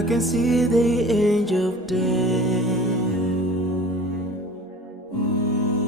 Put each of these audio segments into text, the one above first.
I can see the angel of death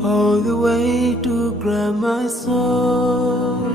all the way to grab my soul.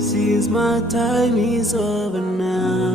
Since my time is over now,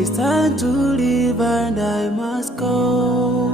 it's time to leave and I must go.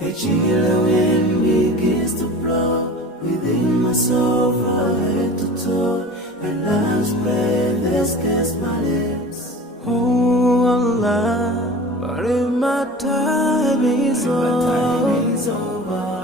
A chilly wind begins to blow within my soul from head to toe, and love's breath escapes my lips. Oh Allah, but if my time is over,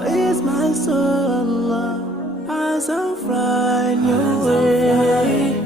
it's my soul, Allah, as I'm flying your way,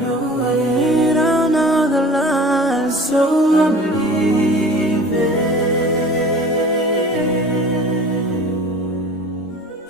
down another line, so I'm leaving.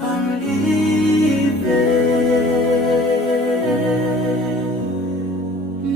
I'm leaving.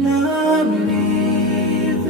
Now I'm leaving.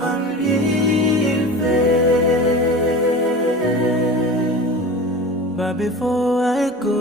I'm leaving. But before I go,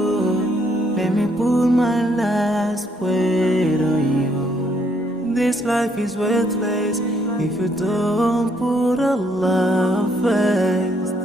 let me put my last word on you. This life is worthless if you don't put Allah first.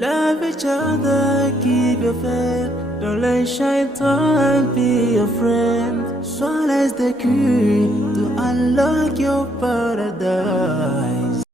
Love each other, keep your faith. Don't let shaitan be your friend. Swallow the key to unlock your paradise.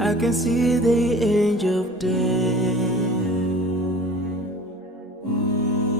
I can see the angel of death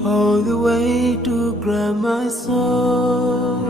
all the way to grab my soul.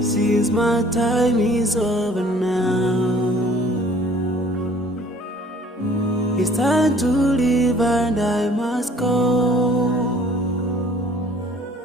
Since my time is over now, it's time to leave and I must go.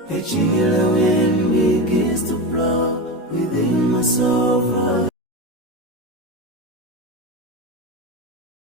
A chilly wind begins to blow within my soul from